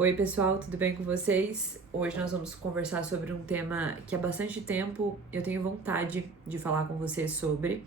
Oi pessoal, tudo bem com vocês? Hoje nós vamos conversar sobre um tema que há bastante tempo eu tenho vontade de falar com vocês sobre,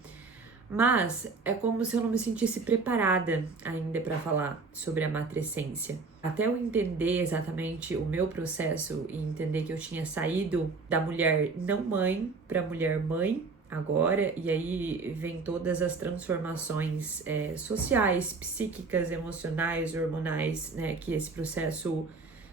mas é como se eu não me sentisse preparada ainda para falar sobre a matrescência. Até eu entender exatamente o meu processo e entender que eu tinha saído da mulher não mãe para mulher mãe agora, e aí vem todas as transformações sociais, psíquicas, emocionais, hormonais, né, que esse processo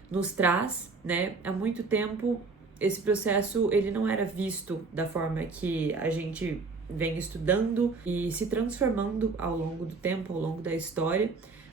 nos traz, né? Há muito tempo esse processo ele não era visto da forma que a gente vem estudando e se transformando ao longo do tempo, ao longo da história,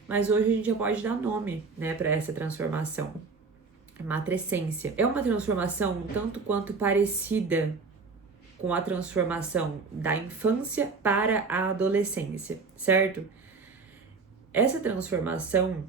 mas hoje a gente já pode dar nome, né, para essa transformação. Matrescência é uma transformação tanto quanto parecida com a transformação da infância para a adolescência, certo? Essa transformação,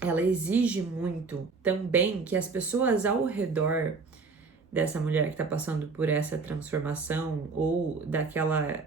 ela exige muito também que as pessoas ao redor dessa mulher que está passando por essa transformação ou daquela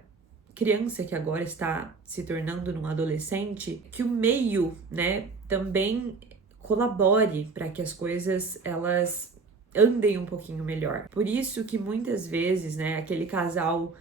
criança que agora está se tornando num adolescente, que o meio, né, também colabore para que as coisas elas andem um pouquinho melhor. Por isso que muitas vezes, né, aquele casal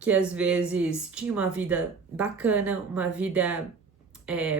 que às vezes tinha uma vida bacana, uma vida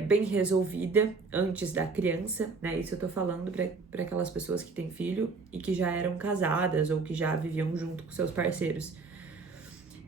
bem resolvida antes da criança, né? Isso eu tô falando para aquelas pessoas que têm filho e que já eram casadas ou que já viviam junto com seus parceiros.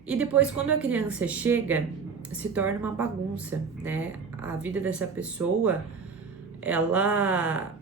E depois, quando a criança chega, se torna uma bagunça, né? A vida dessa pessoa, ela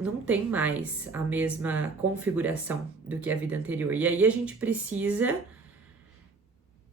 não tem mais a mesma configuração do que a vida anterior. E aí a gente precisa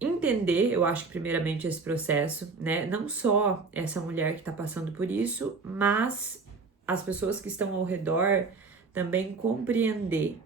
entender, eu acho, primeiramente esse processo, né? Não só essa mulher que tá passando por isso, mas as pessoas que estão ao redor também compreender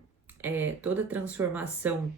toda a transformação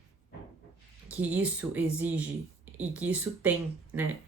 que isso exige e que isso tem, né?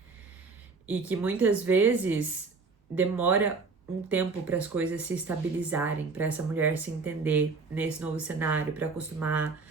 E que muitas vezes demora um tempo para as coisas se estabilizarem, para essa mulher se entender nesse novo cenário, para acostumar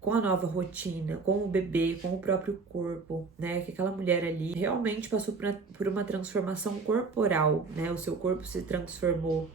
com a nova rotina, com o bebê, com o próprio corpo, né? Que aquela mulher ali realmente passou por uma transformação corporal, né? O seu corpo se transformou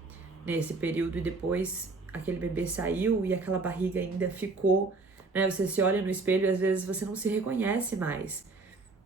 nesse período e depois aquele bebê saiu e aquela barriga ainda ficou, né? Você se olha no espelho e às vezes você não se reconhece mais.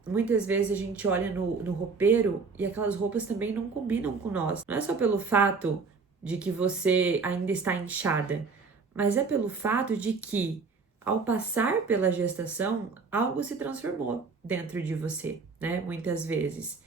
Muitas vezes a gente olha no roupeiro e aquelas roupas também não combinam com nós. Não é só pelo fato de que você ainda está inchada, mas é pelo fato de que, ao passar pela gestação, algo se transformou dentro de você, né? Muitas vezes.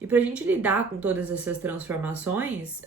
E para a gente lidar com todas essas transformações,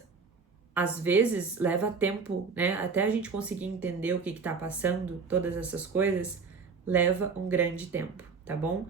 às vezes leva tempo, né? Até a gente conseguir entender o que está passando, todas essas coisas, leva um grande tempo, tá bom?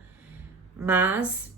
Mas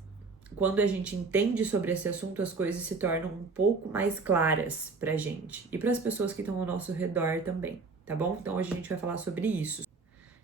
quando a gente entende sobre esse assunto, as coisas se tornam um pouco mais claras pra gente e para as pessoas que estão ao nosso redor também, tá bom? Então hoje a gente vai falar sobre isso.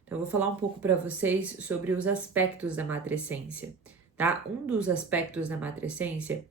Então eu vou falar um pouco para vocês sobre os aspectos da matrescência, tá? Um dos aspectos da matrescência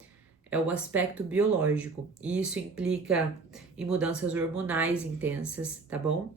é o aspecto biológico, e isso implica em mudanças hormonais intensas, tá bom?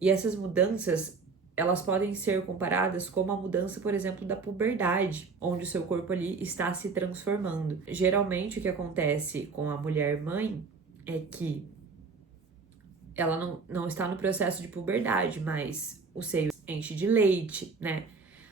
E essas mudanças, elas podem ser comparadas como a mudança, por exemplo, da puberdade, onde o seu corpo ali está se transformando. Geralmente, o que acontece com a mulher mãe é que ela não está no processo de puberdade, mas o seio enche de leite, né?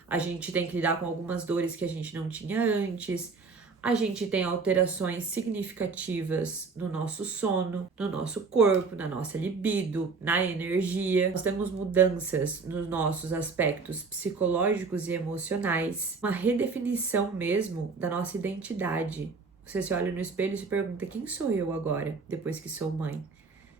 A gente tem que lidar com algumas dores que a gente não tinha antes. A gente tem alterações significativas no nosso sono, no nosso corpo, na nossa libido, na energia. Nós temos mudanças nos nossos aspectos psicológicos e emocionais, uma redefinição mesmo da nossa identidade. Você se olha no espelho e se pergunta: quem sou eu agora, depois que sou mãe?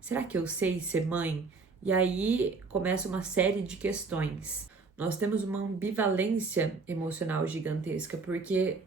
Será que eu sei ser mãe? E aí começa uma série de questões. Nós temos uma ambivalência emocional gigantesca, porque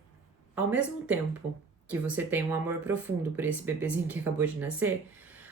ao mesmo tempo que você tem um amor profundo por esse bebezinho que acabou de nascer,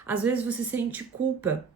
às vezes você sente culpa,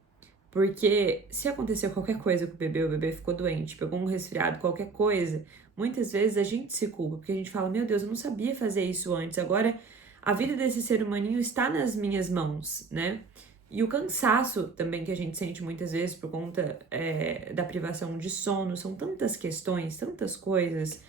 porque se aconteceu qualquer coisa com o bebê ficou doente, pegou um resfriado, qualquer coisa, muitas vezes a gente se culpa, porque a gente fala: meu Deus, eu não sabia fazer isso antes, agora a vida desse ser humaninho está nas minhas mãos, né? E o cansaço também que a gente sente muitas vezes por conta da privação de sono, são tantas questões, tantas coisas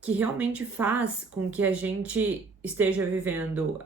que realmente faz com que a gente esteja vivendo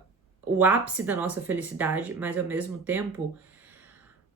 o ápice da nossa felicidade, mas ao mesmo tempo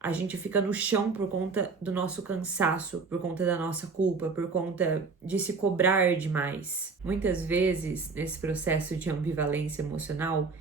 a gente fica no chão por conta do nosso cansaço, por conta da nossa culpa, por conta de se cobrar demais. Muitas vezes, nesse processo de ambivalência emocional,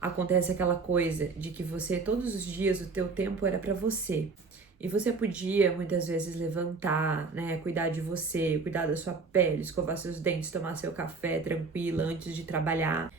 acontece aquela coisa de que você, todos os dias, o teu tempo era para você. E você podia, muitas vezes, levantar, né, cuidar de você, cuidar da sua pele, escovar seus dentes, tomar seu café tranquila antes de trabalhar.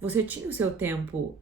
Você tinha o seu tempo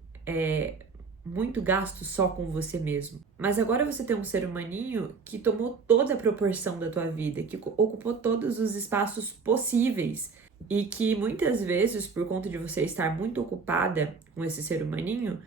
muito gasto só com você mesmo. Mas agora você tem um ser humaninho que tomou toda a proporção da tua vida, que ocupou todos os espaços possíveis. E que muitas vezes, por conta de você estar muito ocupada com esse ser humaninho,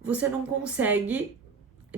você não consegue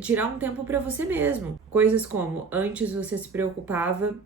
tirar um tempo para você mesmo. Coisas como, antes você se preocupava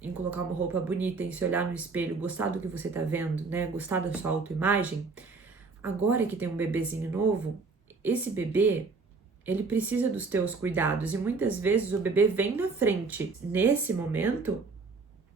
em colocar uma roupa bonita, em se olhar no espelho, gostar do que você tá vendo, né? Gostar da sua autoimagem. Agora que tem um bebezinho novo, esse bebê, ele precisa dos teus cuidados e muitas vezes o bebê vem na frente. Nesse momento,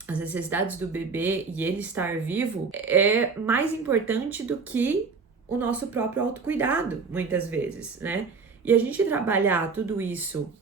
as necessidades do bebê e ele estar vivo é mais importante do que o nosso próprio autocuidado, muitas vezes, né? E a gente trabalhar tudo isso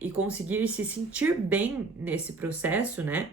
e conseguir se sentir bem nesse processo, né?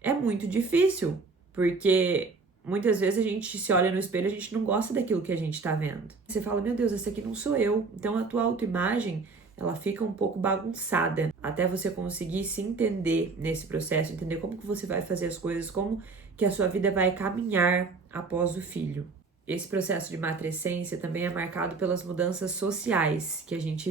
É muito difícil, porque muitas vezes a gente se olha no espelho e a gente não gosta daquilo que a gente tá vendo. Você fala, meu Deus, essa aqui não sou eu. Então a tua autoimagem, ela fica um pouco bagunçada, até você conseguir se entender nesse processo, entender como que você vai fazer as coisas, como que a sua vida vai caminhar após o filho. Esse processo de matrescência também é marcado pelas mudanças sociais que a gente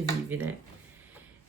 vive, né?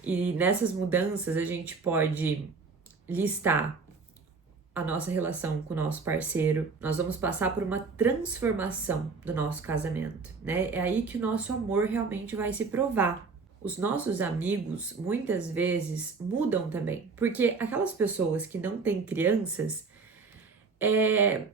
E nessas mudanças a gente pode listar a nossa relação com o nosso parceiro. Nós vamos passar por uma transformação do nosso casamento, né? É aí que o nosso amor realmente vai se provar. Os nossos amigos, muitas vezes, mudam também. Porque aquelas pessoas que não têm crianças,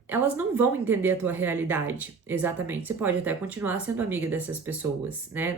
elas não vão entender a tua realidade, exatamente. Você pode até continuar sendo amiga dessas pessoas, né?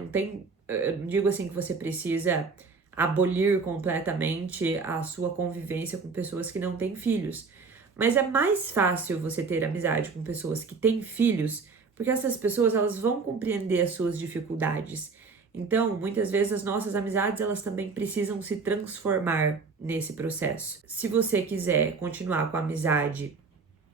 Eu não digo assim que você precisa abolir completamente a sua convivência com pessoas que não têm filhos. Mas é mais fácil você ter amizade com pessoas que têm filhos, porque essas pessoas, elas vão compreender as suas dificuldades. Então, muitas vezes as nossas amizades, elas também precisam se transformar nesse processo. Se você quiser continuar com a amizade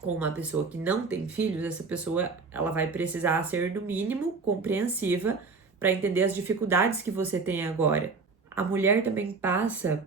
com uma pessoa que não tem filhos, essa pessoa, ela vai precisar ser, no mínimo, compreensiva para entender as dificuldades que você tem agora. A mulher também passa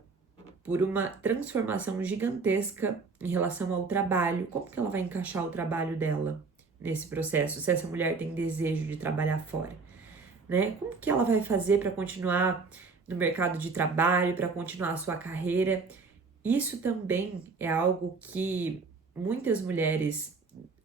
por uma transformação gigantesca em relação ao trabalho. Como que ela vai encaixar o trabalho dela nesse processo, se essa mulher tem desejo de trabalhar fora, né? Como que ela vai fazer para continuar no mercado de trabalho, para continuar a sua carreira? Isso também é algo que muitas mulheres,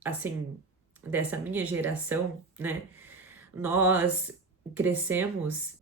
assim, dessa minha geração, né? Nós crescemos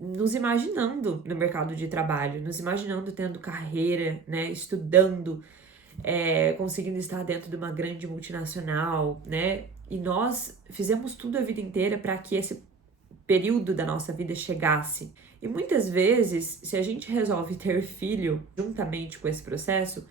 nos imaginando no mercado de trabalho, nos imaginando tendo carreira, né, estudando, conseguindo estar dentro de uma grande multinacional, né, e nós fizemos tudo a vida inteira para que esse período da nossa vida chegasse. E muitas vezes, se a gente resolve ter filho juntamente com esse processo,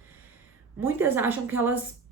muitas acham que elas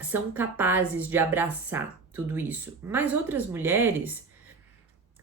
são capazes de abraçar tudo isso, mas outras mulheres,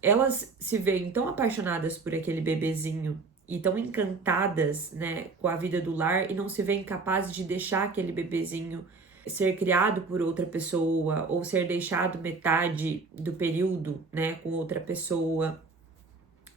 elas se veem tão apaixonadas por aquele bebezinho e tão encantadas, né, com a vida do lar e não se veem capazes de deixar aquele bebezinho ser criado por outra pessoa ou ser deixado metade do período, né, com outra pessoa.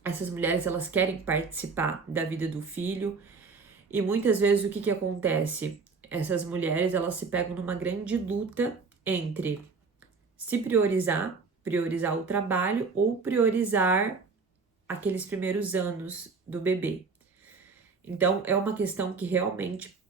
Essas mulheres, elas querem participar da vida do filho e muitas vezes o que acontece? Essas mulheres, elas se pegam numa grande luta entre se priorizar o trabalho ou priorizar aqueles primeiros anos do bebê. Então, é uma questão que realmente,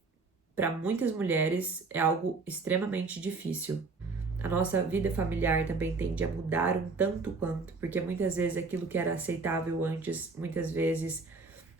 para muitas mulheres, é algo extremamente difícil. A nossa vida familiar também tende a mudar um tanto quanto, porque muitas vezes aquilo que era aceitável antes, muitas vezes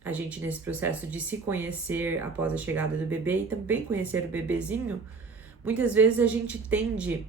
a gente nesse processo de se conhecer após a chegada do bebê e também conhecer o bebezinho, muitas vezes a gente tende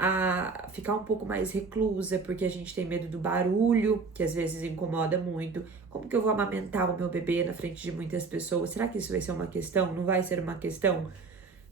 a ficar um pouco mais reclusa, porque a gente tem medo do barulho, que às vezes incomoda muito. Como que eu vou amamentar o meu bebê na frente de muitas pessoas? Será que isso vai ser uma questão? Não vai ser uma questão?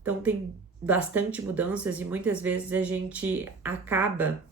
Então tem bastante mudanças e muitas vezes a gente acaba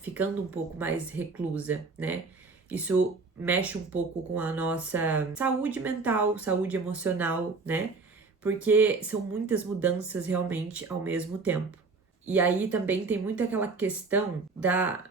ficando um pouco mais reclusa, né? Isso mexe um pouco com a nossa saúde mental, saúde emocional, né? Porque são muitas mudanças realmente ao mesmo tempo. E aí também tem muito aquela questão da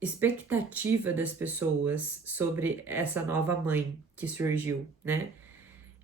expectativa das pessoas sobre essa nova mãe que surgiu, né?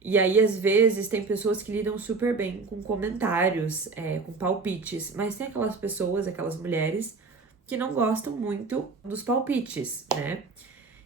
E aí, às vezes, tem pessoas que lidam super bem com comentários, com palpites, mas tem aquelas pessoas, aquelas mulheres, que não gostam muito dos palpites, né?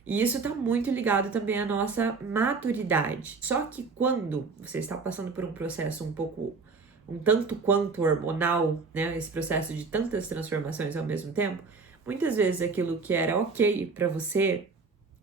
E isso tá muito ligado também à nossa maturidade. Só que quando você está passando por um processo um tanto quanto hormonal, né? Esse processo de tantas transformações ao mesmo tempo, muitas vezes aquilo que era ok pra você,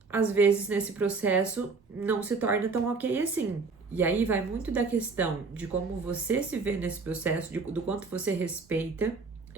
às vezes nesse processo não se torna tão ok assim. E aí vai muito da questão de como você se vê nesse processo, do quanto você respeita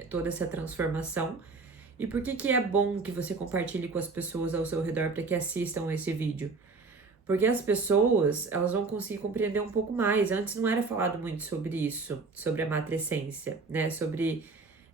toda essa transformação. E por que é bom que você compartilhe com as pessoas ao seu redor para que assistam esse vídeo? Porque as pessoas, elas vão conseguir compreender um pouco mais. Antes não era falado muito sobre isso, sobre a matrescência, né? Sobre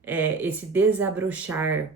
esse desabrochar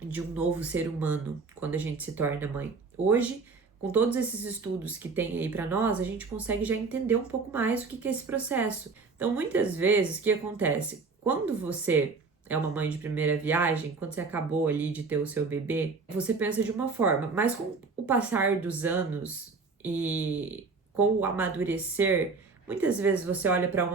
de um novo ser humano quando a gente se torna mãe. Hoje, com todos esses estudos que tem aí para nós, a gente consegue já entender um pouco mais o que é esse processo. Então, muitas vezes, o que acontece? Quando você é uma mãe de primeira viagem, quando você acabou ali de ter o seu bebê, você pensa de uma forma, mas com o passar dos anos e com o amadurecer, muitas vezes você olha para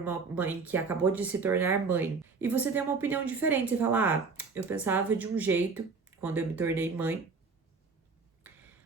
uma mãe que acabou de se tornar mãe e você tem uma opinião diferente. Você fala, eu pensava de um jeito quando eu me tornei mãe,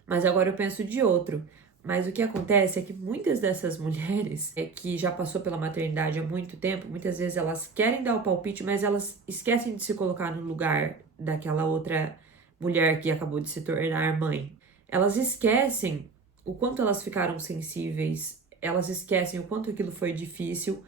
mas agora eu penso de outro. Mas o que acontece é que muitas dessas mulheres que já passou pela maternidade há muito tempo, muitas vezes elas querem dar o palpite, mas elas esquecem de se colocar no lugar daquela outra mulher que acabou de se tornar mãe. Elas esquecem o quanto elas ficaram sensíveis, elas esquecem o quanto aquilo foi difícil,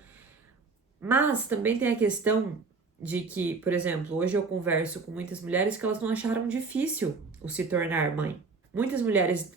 mas também tem a questão de que, por exemplo, hoje eu converso com muitas mulheres que elas não acharam difícil o se tornar mãe. Muitas mulheres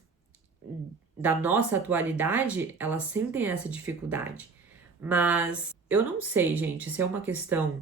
da nossa atualidade, elas sentem essa dificuldade. Mas eu não sei, gente, se é uma questão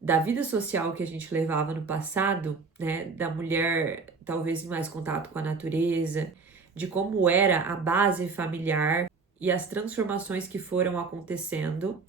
da vida social que a gente levava no passado, né, da mulher talvez em mais contato com a natureza, de como era a base familiar e as transformações que foram acontecendo.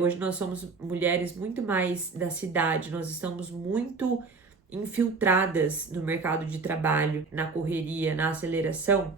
Hoje nós somos mulheres muito mais da cidade, nós estamos muito infiltradas no mercado de trabalho, na correria, na aceleração.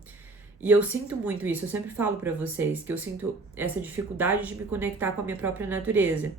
E eu sinto muito isso, eu sempre falo para vocês que eu sinto essa dificuldade de me conectar com a minha própria natureza.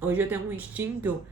Hoje eu tenho um instinto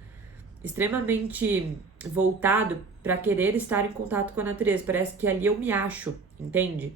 extremamente voltado para querer estar em contato com a natureza. Parece que ali eu me acho, entende?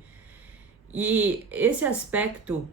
E esse aspecto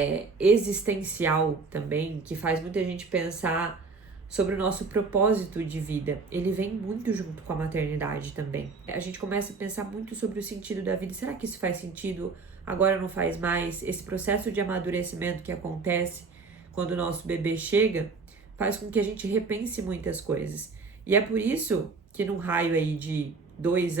existencial também, que faz muita gente pensar sobre o nosso propósito de vida, ele vem muito junto com a maternidade também. A gente começa a pensar muito sobre o sentido da vida. Será que isso faz sentido? Agora não faz mais? Esse processo de amadurecimento que acontece quando o nosso bebê chega faz com que a gente repense muitas coisas. E é por isso que num raio aí de 2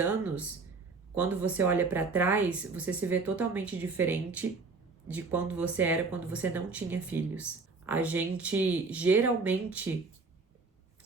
anos, quando você olha para trás, você se vê totalmente diferente de quando você era quando você não tinha filhos. A gente geralmente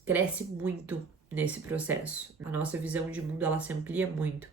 cresce muito nesse processo. A nossa visão de mundo, ela se amplia muito.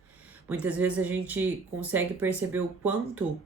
Muitas vezes a gente consegue perceber o quanto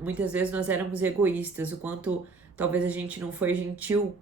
muitas vezes nós éramos egoístas, o quanto talvez a gente não foi gentil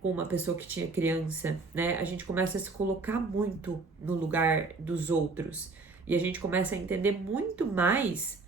com uma pessoa que tinha criança, né? A gente começa a se colocar muito no lugar dos outros e a gente começa a entender muito mais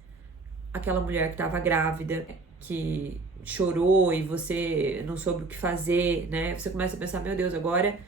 aquela mulher que estava grávida, que chorou e você não soube o que fazer, né? Você começa a pensar, meu Deus, agora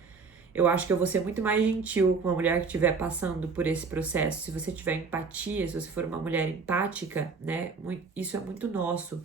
eu acho que eu vou ser muito mais gentil com uma mulher que estiver passando por esse processo. Se você tiver empatia, se você for uma mulher empática, né? Isso é muito nosso,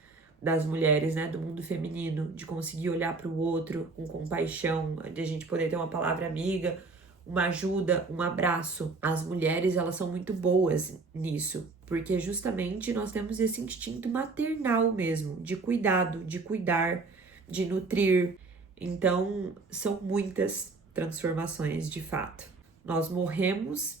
das mulheres, né? Do mundo feminino, de conseguir olhar para o outro com compaixão, de a gente poder ter uma palavra amiga, uma ajuda, um abraço. As mulheres, elas são muito boas nisso, porque justamente nós temos esse instinto maternal mesmo, de cuidado, de cuidar, de nutrir. Então, são muitas transformações de fato. Nós morremos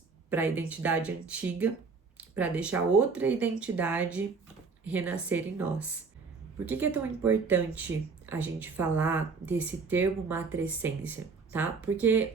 para a identidade antiga, para deixar outra identidade renascer em nós. Por que é tão importante a gente falar desse termo matrescência? tá? Porque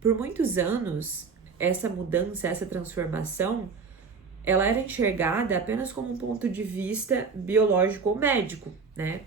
por muitos anos, essa mudança, essa transformação, ela era enxergada apenas como um ponto de vista biológico ou médico, né?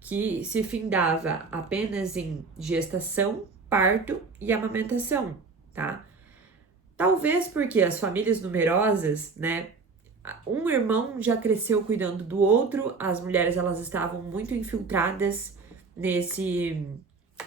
Que se findava apenas em gestação, parto e amamentação, tá? Talvez porque as famílias numerosas, né? Um irmão já cresceu cuidando do outro, as mulheres elas estavam muito infiltradas nesse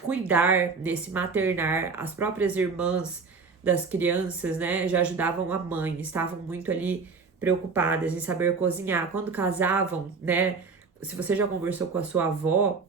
cuidar, nesse maternar, as próprias irmãs das crianças, né, já ajudavam a mãe, estavam muito ali preocupadas em saber cozinhar. Quando casavam, né, se você já conversou com a sua avó,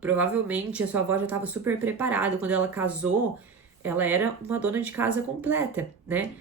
provavelmente a sua avó já estava super preparada. Quando ela casou, ela era uma dona de casa completa, né?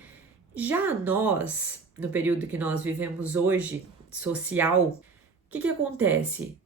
Já nós, no período que nós vivemos hoje, social, o que acontece?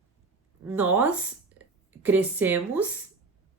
Nós crescemos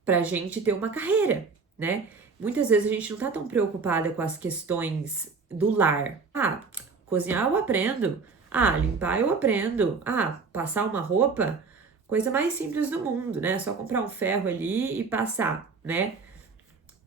pra gente ter uma carreira, né? Muitas vezes a gente não tá tão preocupada com as questões do lar. Ah, cozinhar eu aprendo. Ah, limpar eu aprendo. Ah, passar uma roupa, coisa mais simples do mundo, né? Só comprar um ferro ali e passar, né?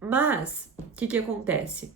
Mas, o que acontece?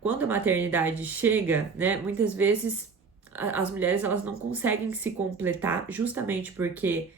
Quando a maternidade chega, né, muitas vezes as mulheres elas não conseguem se completar justamente porque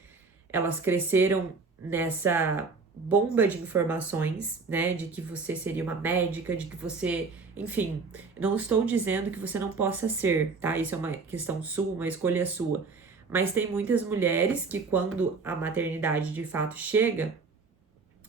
elas cresceram nessa bomba de informações, né, de que você seria uma médica, de que você, enfim, não estou dizendo que você não possa ser, tá? Isso é uma questão sua, uma escolha sua. Mas tem muitas mulheres que quando a maternidade de fato chega,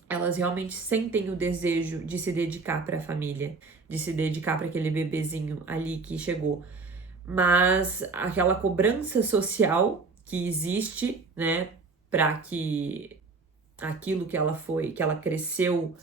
elas realmente sentem o desejo de se dedicar para a família, de se dedicar para aquele bebezinho ali que chegou. Mas aquela cobrança social que existe, né, para que aquilo que ela foi, que ela cresceu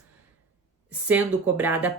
sendo cobrada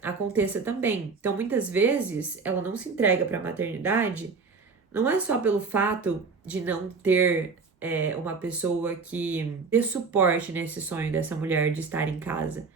aconteça também. Então, muitas vezes, ela não se entrega para a maternidade, não é só pelo fato de não ter uma pessoa que dê suporte nesse sonho dessa mulher de estar em casa.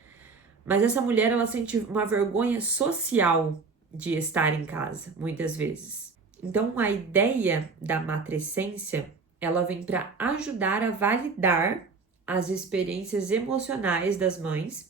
Mas essa mulher, ela sente uma vergonha social de estar em casa, muitas vezes. Então, a ideia da matrescência, ela vem para ajudar a validar as experiências emocionais das mães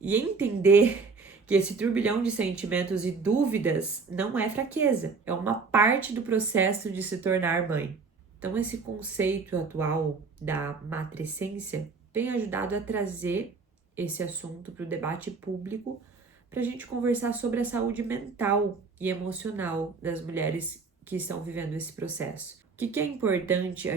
e entender que esse turbilhão de sentimentos e dúvidas não é fraqueza, é uma parte do processo de se tornar mãe. Então, esse conceito atual da matrescência tem ajudado a trazer esse assunto para o debate público, para a gente conversar sobre a saúde mental e emocional das mulheres que estão vivendo esse processo. O que é importante a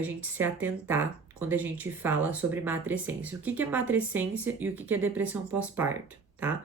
gente se atentar quando a gente fala sobre matrescência? O que é matrescência e o que é depressão pós-parto, tá?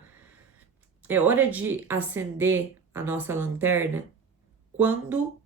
É hora de acender a nossa lanterna quando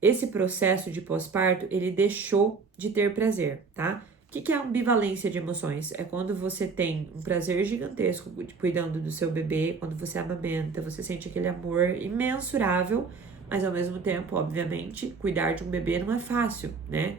esse processo de pós-parto, ele deixou de ter prazer, tá? O que é a ambivalência de emoções? É quando você tem um prazer gigantesco cuidando do seu bebê, quando você amamenta, você sente aquele amor imensurável, mas ao mesmo tempo, obviamente, cuidar de um bebê não é fácil, né?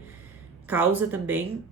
Causa também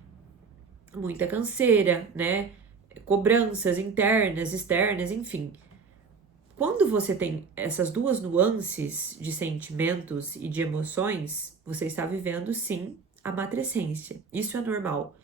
muita canseira, né? Cobranças internas, externas, enfim. Quando você tem essas duas nuances de sentimentos e de emoções, você está vivendo, sim, a matrescência. Isso é normal.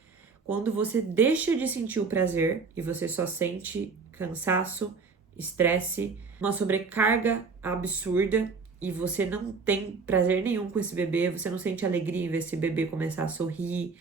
Quando você deixa de sentir o prazer e você só sente cansaço, estresse, uma sobrecarga absurda e você não tem prazer nenhum com esse bebê, você não sente alegria em ver esse bebê começar a sorrir,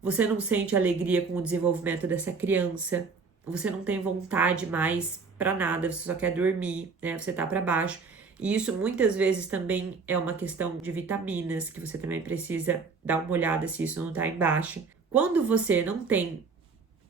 você não sente alegria com o desenvolvimento dessa criança, você não tem vontade mais para nada, você só quer dormir, né? Você tá para baixo. E isso muitas vezes também é uma questão de vitaminas, que você também precisa dar uma olhada se isso não tá em baixa. Quando você não tem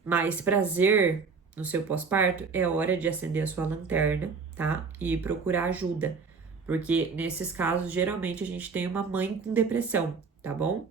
mais prazer no seu pós-parto, é hora de acender a sua lanterna, tá? E procurar ajuda. Porque nesses casos, geralmente a gente tem uma mãe com depressão, tá bom?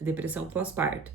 Depressão pós-parto.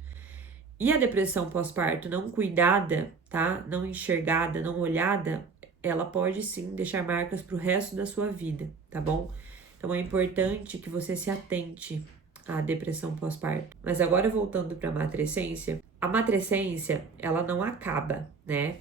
E a depressão pós-parto não cuidada, tá? Não enxergada, não olhada, ela pode sim deixar marcas pro resto da sua vida, tá bom? Então é importante que você se atente à depressão pós-parto. Mas agora voltando para a matrescência, ela não acaba, né?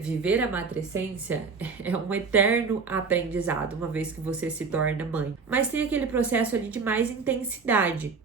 Viver a matrescência é um eterno aprendizado, uma vez que você se torna mãe. Mas tem aquele processo ali de mais intensidade.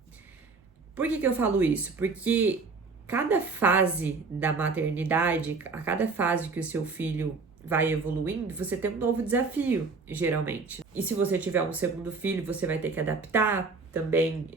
Por que eu falo isso? Porque cada fase da maternidade, a cada fase que o seu filho vai evoluindo, você tem um novo desafio, geralmente. E se você tiver um segundo filho, você vai ter que adaptar também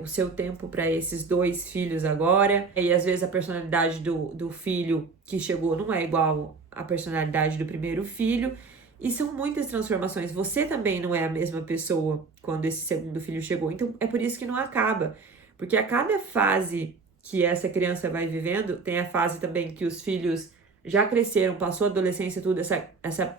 o seu tempo para esses 2 filhos agora. E às vezes a personalidade do filho que chegou não é igual à personalidade do primeiro filho. E são muitas transformações. Você também não é a mesma pessoa quando esse segundo filho chegou. Então é por isso que não acaba. Porque a cada fase que essa criança vai vivendo, tem a fase também que os filhos já cresceram, passou a adolescência, tudo, essa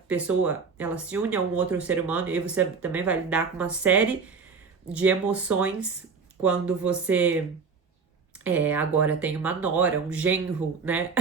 pessoa, ela se une a um outro ser humano, e aí você também vai lidar com uma série de emoções quando você agora tem uma nora, um genro, né?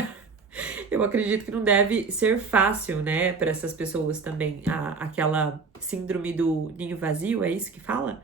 Eu acredito que não deve ser fácil, né, para essas pessoas também, aquela síndrome do ninho vazio, é isso que fala?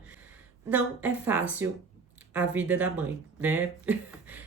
Não é fácil a vida da mãe, né?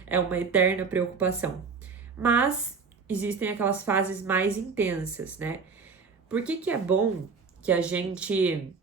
É uma eterna preocupação. Mas existem aquelas fases mais intensas, né? Por que é bom que a gente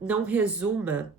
não resuma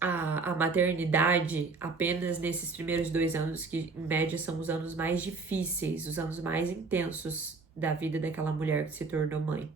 a maternidade apenas nesses primeiros 2 anos, que em média são os anos mais difíceis, os anos mais intensos da vida daquela mulher que se tornou mãe?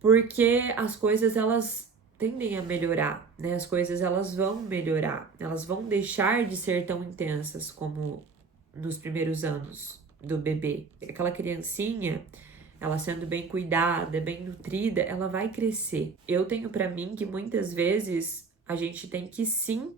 Porque as coisas, elas tendem a melhorar, né? As coisas, elas vão melhorar, elas vão deixar de ser tão intensas como nos primeiros anos do bebê. Aquela criancinha, ela sendo bem cuidada, bem nutrida, ela vai crescer. Eu tenho para mim que muitas vezes a gente tem que sim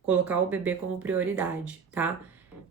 colocar o bebê como prioridade, tá?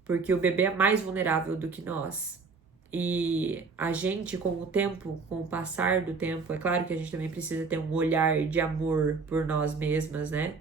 Porque o bebê é mais vulnerável do que nós. E a gente, com o tempo, com o passar do tempo, é claro que a gente também precisa ter um olhar de amor por nós mesmas, né?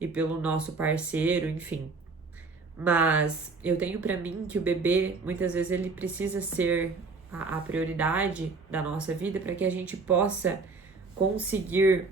E pelo nosso parceiro, enfim. Mas eu tenho pra mim que o bebê, muitas vezes, ele precisa ser a prioridade da nossa vida para que a gente possa conseguir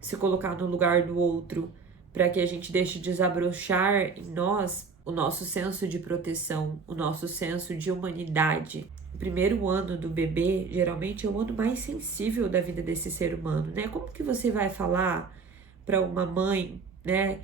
se colocar no lugar do outro, para que a gente deixe desabrochar em nós o nosso senso de proteção, o nosso senso de humanidade. O primeiro ano do bebê, geralmente, é o ano mais sensível da vida desse ser humano, né? Como que você vai falar para uma mãe, né,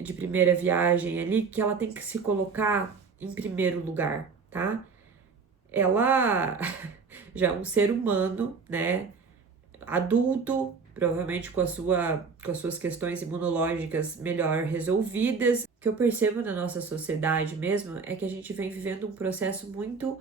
de primeira viagem ali, que ela tem que se colocar em primeiro lugar, tá? Ela já é um ser humano, né, adulto, provavelmente com as suas questões imunológicas melhor resolvidas. O que eu percebo na nossa sociedade mesmo é que a gente vem vivendo um processo muito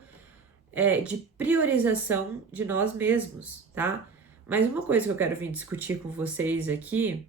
de priorização de nós mesmos, tá? Mas uma coisa que eu quero vir discutir com vocês aqui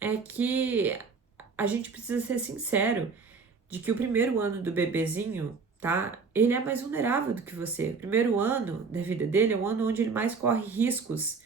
é que a gente precisa ser sincero de que o primeiro ano do bebezinho, tá? Ele é mais vulnerável do que você. O primeiro ano da vida dele é o ano onde ele mais corre riscos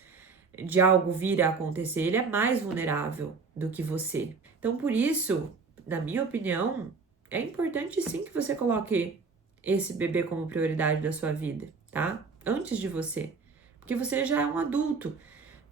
de algo vir a acontecer. Ele é mais vulnerável do que você. Então, por isso, na minha opinião, é importante sim que você coloque esse bebê como prioridade da sua vida, tá? Antes de você. Porque você já é um adulto.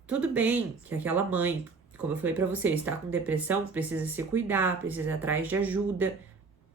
Tudo bem que aquela mãe, como eu falei pra você, está com depressão, precisa se cuidar, precisa ir atrás de ajuda,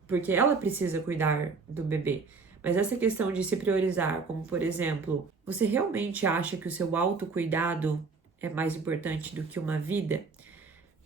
porque ela precisa cuidar do bebê. Mas essa questão de se priorizar, como por exemplo, você realmente acha que o seu autocuidado é mais importante do que uma vida?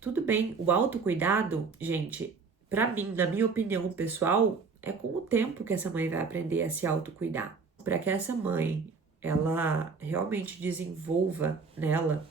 Tudo bem, o autocuidado, gente, pra mim, na minha opinião pessoal, é com o tempo que essa mãe vai aprender a se autocuidar. Para que essa mãe, ela realmente desenvolva nela,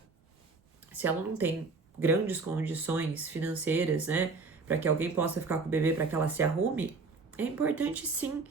se ela não tem grandes condições financeiras, né, para que alguém possa ficar com o bebê, para que ela se arrume, é importante sim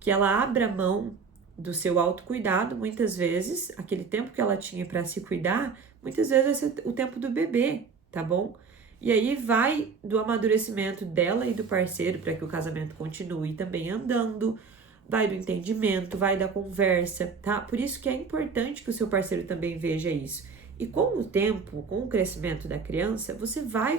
que ela abra mão do seu autocuidado, muitas vezes, aquele tempo que ela tinha para se cuidar, muitas vezes vai ser o tempo do bebê, tá bom? E aí vai do amadurecimento dela e do parceiro para que o casamento continue também andando, vai do entendimento, vai da conversa, tá? Por isso que é importante que o seu parceiro também veja isso. E com o tempo, com o crescimento da criança, você vai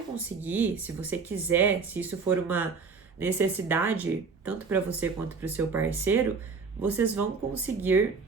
conseguir, se você quiser, se isso for uma necessidade, tanto para você quanto para o seu parceiro, vocês vão conseguir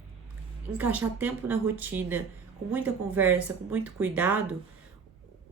encaixar tempo na rotina, com muita conversa, com muito cuidado,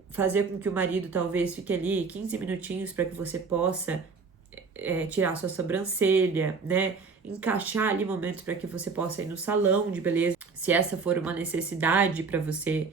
fazer com que o marido talvez fique ali 15 minutinhos para que você possa tirar sua sobrancelha, né? Encaixar ali momentos para que você possa ir no salão de beleza, se essa for uma necessidade para você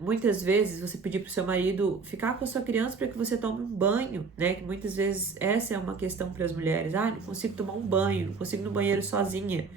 Muitas vezes você pedir pro seu marido ficar com a sua criança para que você tome um banho, né? Que muitas vezes essa é uma questão para as mulheres. Ah, não consigo tomar um banho, não consigo ir no banheiro sozinha.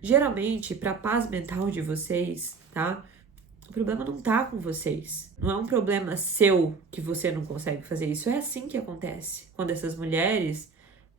Geralmente, para a paz mental de vocês, tá? O problema não tá com vocês. Não é um problema seu que você não consegue fazer isso. É assim que acontece. Quando essas mulheres,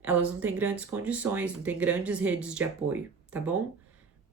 elas não têm grandes condições, não têm grandes redes de apoio, tá bom?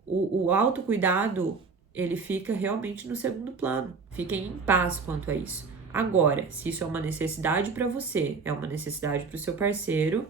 O autocuidado, ele fica realmente no segundo plano. Fiquem em paz quanto a isso. Agora, se isso é uma necessidade para você, é uma necessidade para o seu parceiro,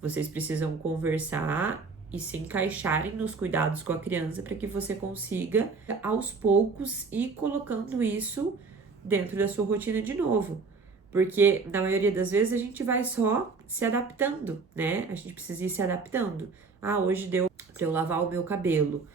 vocês precisam conversar e se encaixarem nos cuidados com a criança para que você consiga, aos poucos, ir colocando isso dentro da sua rotina de novo. Porque, na maioria das vezes, a gente vai só se adaptando, né? A gente precisa ir se adaptando. Ah, hoje deu para eu lavar o meu cabelo.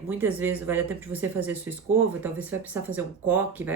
Muitas vezes não vai dar tempo de você fazer a sua escova, talvez você vai precisar fazer um coque,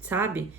sabe?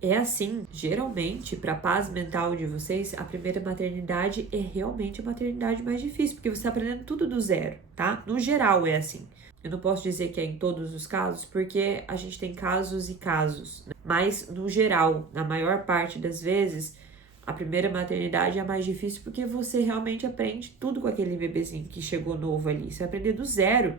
É assim, geralmente, para a paz mental de vocês, a primeira maternidade é realmente a maternidade mais difícil, porque você está aprendendo tudo do zero, tá? No geral é assim. Eu não posso dizer que é em todos os casos, porque a gente tem casos e casos, né? Mas no geral, na maior parte das vezes, a primeira maternidade é a mais difícil porque você realmente aprende tudo com aquele bebezinho que chegou novo ali. Você vai aprender do zero,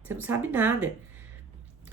você não sabe nada.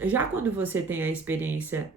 Já quando você tem a experiência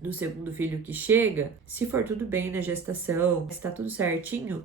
do segundo filho que chega, se for tudo bem na gestação, se tá tudo certinho,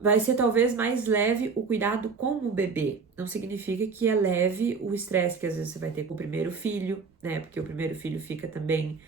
vai ser talvez mais leve o cuidado com o bebê. Não significa que é leve o estresse que às vezes você vai ter com o primeiro filho, né? Porque o primeiro filho fica também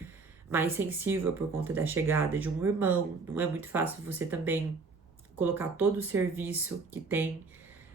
mais sensível por conta da chegada de um irmão. Não é muito fácil você também colocar todo o serviço que tem,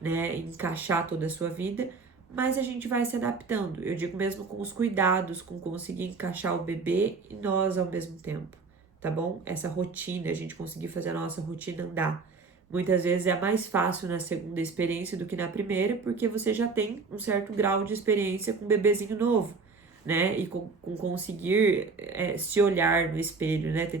né? Encaixar toda a sua vida. Mas a gente vai se adaptando. Eu digo mesmo com os cuidados, com conseguir encaixar o bebê e nós ao mesmo tempo, tá bom? Essa rotina, a gente conseguir fazer a nossa rotina andar. Muitas vezes é mais fácil na segunda experiência do que na primeira, porque você já tem um certo grau de experiência com um bebezinho novo, né? E com conseguir se olhar no espelho, né? Ter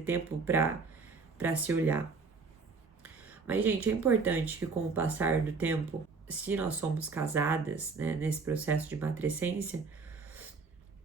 tempo para se olhar. Mas, gente, é importante que com o passar do tempo, se nós somos casadas, né, nesse processo de matrescência,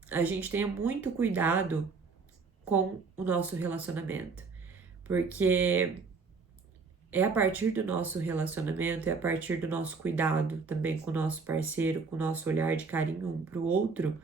a gente tenha muito cuidado com o nosso relacionamento. Porque é a partir do nosso relacionamento, é a partir do nosso cuidado também com o nosso parceiro, com o nosso olhar de carinho um para o outro,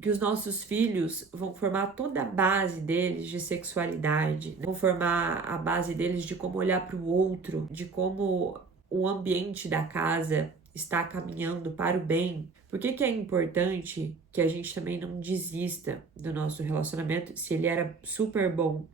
que os nossos filhos vão formar toda a base deles de sexualidade, né? Vão formar a base deles de como olhar para o outro, de como o ambiente da casa está caminhando para o bem. Por que é importante que a gente também não desista do nosso relacionamento se ele era super bom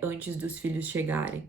antes dos filhos chegarem?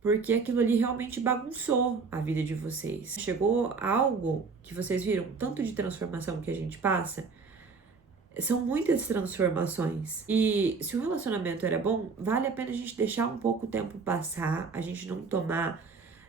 Porque aquilo ali realmente bagunçou a vida de vocês. Chegou algo que vocês viram, tanto de transformação que a gente passa, são muitas transformações. E se o relacionamento era bom, vale a pena a gente deixar um pouco o tempo passar, a gente não tomar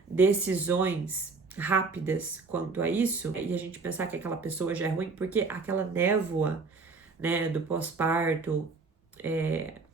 decisões rápidas quanto a isso, e a gente pensar que aquela pessoa já é ruim, porque aquela névoa, né, do pós-parto,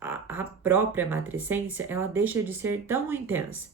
a própria matrescência, ela deixa de ser tão intensa.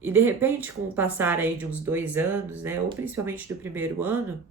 E de repente, com o passar aí de uns 2 anos, né, ou principalmente do primeiro ano,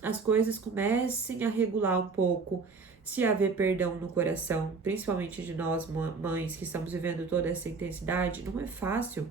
as coisas comecem a regular um pouco, se haver perdão no coração, principalmente de nós mães que estamos vivendo toda essa intensidade, não é fácil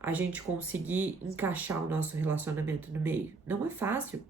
a gente conseguir encaixar o nosso relacionamento no meio. Não é fácil.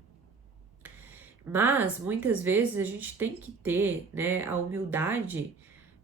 Mas, muitas vezes, a gente tem que ter, né, a humildade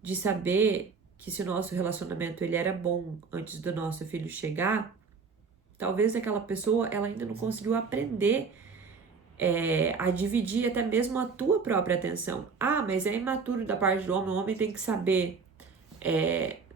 de saber que se o nosso relacionamento ele era bom antes do nosso filho chegar, talvez aquela pessoa ela ainda não conseguiu aprender a dividir até mesmo a tua própria atenção. Ah, mas é imaturo da parte do homem, o homem tem que saber.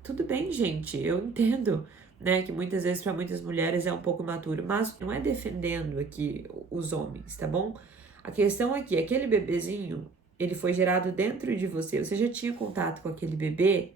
Tudo bem, gente, eu entendo, né, que muitas vezes para muitas mulheres é um pouco imaturo, mas não é defendendo aqui os homens, tá bom? A questão é que aquele bebezinho, ele foi gerado dentro de você. Você já tinha contato com aquele bebê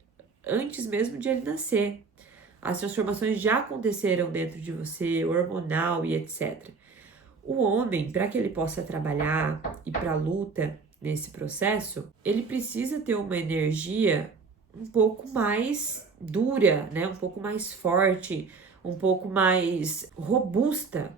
antes mesmo de ele nascer. As transformações já aconteceram dentro de você, hormonal e etc. O homem, para que ele possa trabalhar e para a luta nesse processo, ele precisa ter uma energia um pouco mais dura, né? Um pouco mais forte, um pouco mais robusta.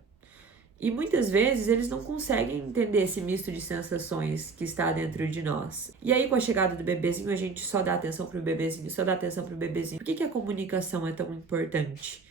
E muitas vezes eles não conseguem entender esse misto de sensações que está dentro de nós. E aí, com a chegada do bebezinho, a gente só dá atenção pro bebezinho, só dá atenção pro bebezinho. Por que a comunicação é tão importante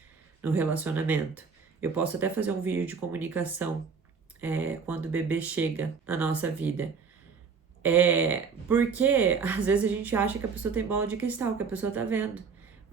no relacionamento? Eu posso até fazer um vídeo de comunicação quando o bebê chega na nossa vida. Porque às vezes a gente acha que a pessoa tem bola de cristal, que a pessoa tá vendo.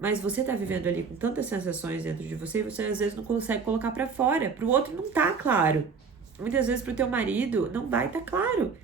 Mas você tá vivendo ali com tantas sensações dentro de você e você às vezes não consegue colocar pra fora. Pro outro não tá claro. Muitas vezes pro teu marido não vai tá claro.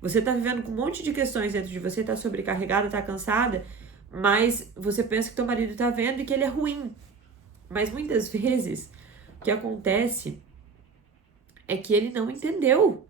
Você tá vivendo com um monte de questões dentro de você, tá sobrecarregada, tá cansada, mas você pensa que teu marido tá vendo e que ele é ruim. Mas muitas vezes o que acontece é que ele não entendeu.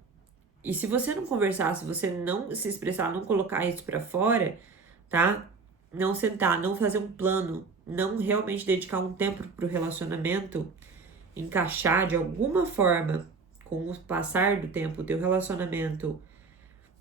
E se você não conversar, se você não se expressar, não colocar isso pra fora, tá? Não sentar, não fazer um plano, não realmente dedicar um tempo pro relacionamento, encaixar de alguma forma com o passar do tempo o teu relacionamento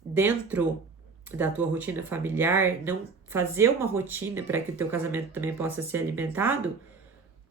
dentro da tua rotina familiar, não fazer uma rotina para que o teu casamento também possa ser alimentado,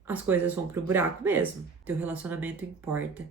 as coisas vão pro buraco mesmo. Teu relacionamento importa.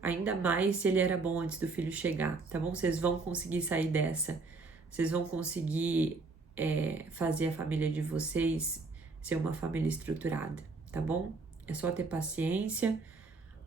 Ainda mais se ele era bom antes do filho chegar, tá bom? Vocês vão conseguir sair dessa. Vocês vão conseguir fazer a família de vocês ser uma família estruturada, tá bom? É só ter paciência,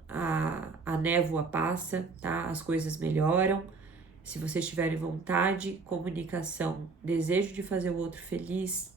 a névoa passa, tá? As coisas melhoram. Se vocês tiverem vontade, comunicação, desejo de fazer o outro feliz,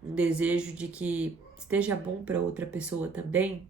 um desejo de que esteja bom para outra pessoa também,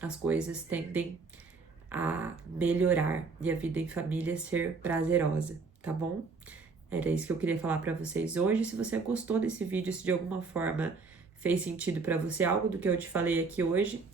as coisas tendem a melhorar e a vida em família ser prazerosa, tá bom? Era isso que eu queria falar para vocês hoje. Se você gostou desse vídeo, se de alguma forma fez sentido para você algo do que eu te falei aqui hoje,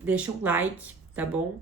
deixa um like, tá bom?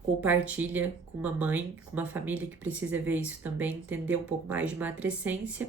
Compartilha com uma mãe, com uma família que precisa ver isso também, entender um pouco mais de matrescência.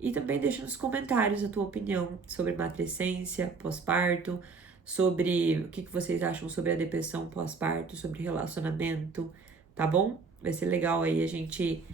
E também deixa nos comentários a tua opinião sobre matrescência, pós-parto, sobre o que vocês acham sobre a depressão pós-parto, sobre relacionamento, tá bom? Vai ser legal aí a gente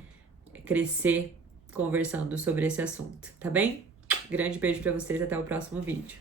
crescer conversando sobre esse assunto, tá bem? Grande beijo pra vocês, até o próximo vídeo.